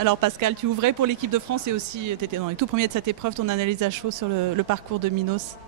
Alors Pascal, tu ouvrais pour l'équipe de France et aussi tu étais dans les tout premiers de cette épreuve, ton analyse à chaud sur le parcours de Minos.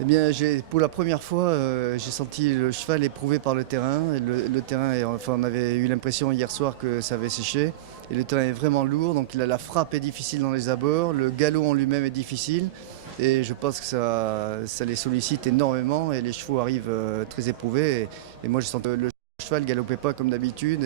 Eh bien, pour la première fois, j'ai senti le cheval éprouvé par le terrain. Et le terrain, enfin, on avait eu l'impression hier soir que ça avait séché. Et le terrain est vraiment lourd, donc la frappe est difficile dans les abords. Le galop en lui-même est difficile. Et je pense que ça les sollicite énormément. Et les chevaux arrivent très éprouvés. Et moi, je sens que le cheval ne galopait pas comme d'habitude.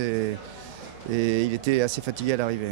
Et il était assez fatigué à l'arrivée.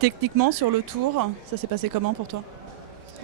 Techniquement, sur le tour, ça s'est passé comment pour toi?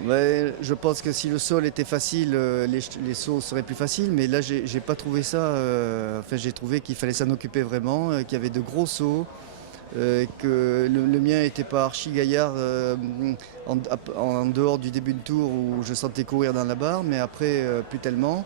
Ouais, je pense que si le sol était facile, les sauts seraient plus faciles, mais là j'ai pas trouvé ça. Enfin, j'ai trouvé qu'il fallait s'en occuper vraiment, qu'il y avait de gros sauts, que le mien n'était pas archi gaillard en dehors du début de tour où je sentais courir dans la barre, mais après plus tellement.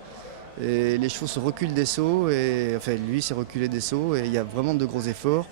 Et les chevaux se reculent des sauts, et enfin lui s'est reculé des sauts, et il y a vraiment de gros efforts.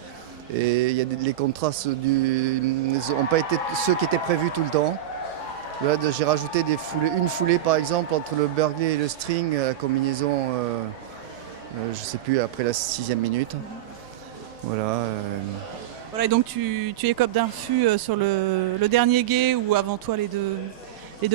Et il y a les contrastes n'ont pas été ceux qui étaient prévus tout le temps. Là, j'ai rajouté une foulée par exemple entre le Burghley et le String, la combinaison, je ne sais plus, après la 6e minute. Voilà. Voilà, et donc tu écopes d'un fût sur le dernier gué où avant toi les deux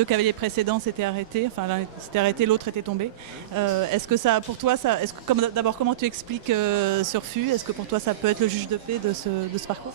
cavaliers précédents s'étaient arrêtés, enfin l'un s'était arrêté, l'autre était tombé. Est-ce que ça, pour toi, d'abord comment tu expliques ce refus? Est-ce que pour toi ça peut être le juge de paix de ce parcours?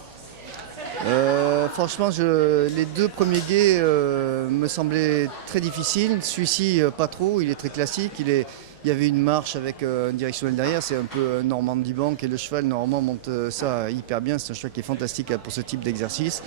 Franchement, les deux premiers gués me semblaient très difficiles. Celui-ci, pas trop, il est très classique. Il y avait une marche avec un directionnel derrière, c'est un peu Normandie Bank, et le cheval normalement monte ça hyper bien. C'est un cheval qui est fantastique pour ce type d'exercice.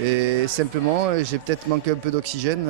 Et simplement, j'ai peut-être manqué un peu d'oxygène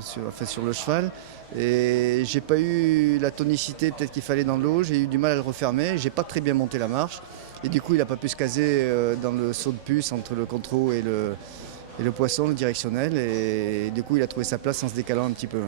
sur le cheval. Et j'ai pas eu la tonicité peut-être qu'il fallait dans l'eau. J'ai eu du mal à le refermer. J'ai pas très bien monté la marche. Et du coup, il n'a pas pu se caser dans le saut de puce entre le contrôle et le poisson, le directionnel. Et du coup, il a trouvé sa place en se décalant un petit peu.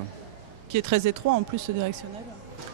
Qui est très étroit en plus, ce directionnel.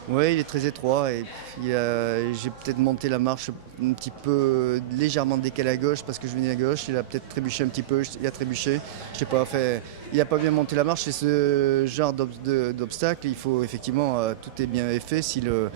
Oui, il est très étroit. Et j'ai peut-être monté la marche un petit peu légèrement décalée à gauche parce que je venais à gauche. Il a peut-être trébuché un petit peu. Il a trébuché. Je sais pas. Enfin, il n'a pas bien monté la marche. C'est ce genre d'obstacle. Il faut effectivement, tout est bien fait si le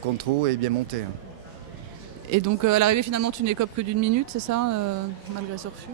contrôle est bien monté. Et donc à l'arrivée finalement tu n'écopes que d'une minute, c'est ça, malgré ce refus?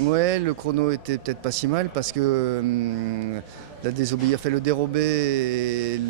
Ouais, le chrono était peut-être pas si mal parce que le dérobé et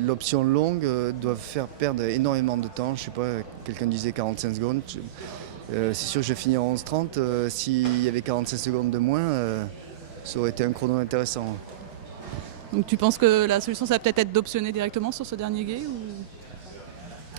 l'option longue doivent faire perdre énormément de temps. Je sais pas, quelqu'un disait 45 secondes. C'est sûr que je finis en 11:30. S'il y avait 45 secondes de moins, ça aurait été un chrono intéressant. Donc tu penses que la solution ça va peut-être être d'optionner directement sur ce dernier gué ou...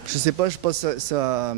Je sais pas, je pense que ça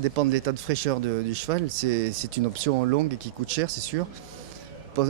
dépend de l'état de fraîcheur du cheval. C'est une option longue et qui coûte cher, c'est sûr.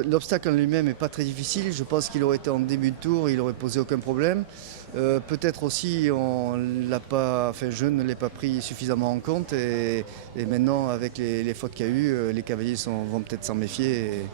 L'obstacle en lui-même n'est pas très difficile. Je pense qu'il aurait été en début de tour, il n'aurait posé aucun problème. Peut-être aussi, je ne l'ai pas pris suffisamment en compte. Et maintenant, avec les fautes qu'il y a eu, les cavaliers vont peut-être s'en méfier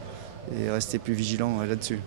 et rester plus vigilants là-dessus.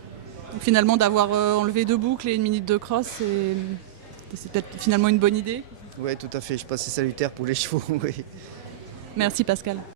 Donc, finalement, d'avoir enlevé 2 boucles et 1 minute de cross, c'est peut-être finalement une bonne idée. Oui, tout à fait. Je pense que c'est salutaire pour les chevaux. Oui. Merci Pascal.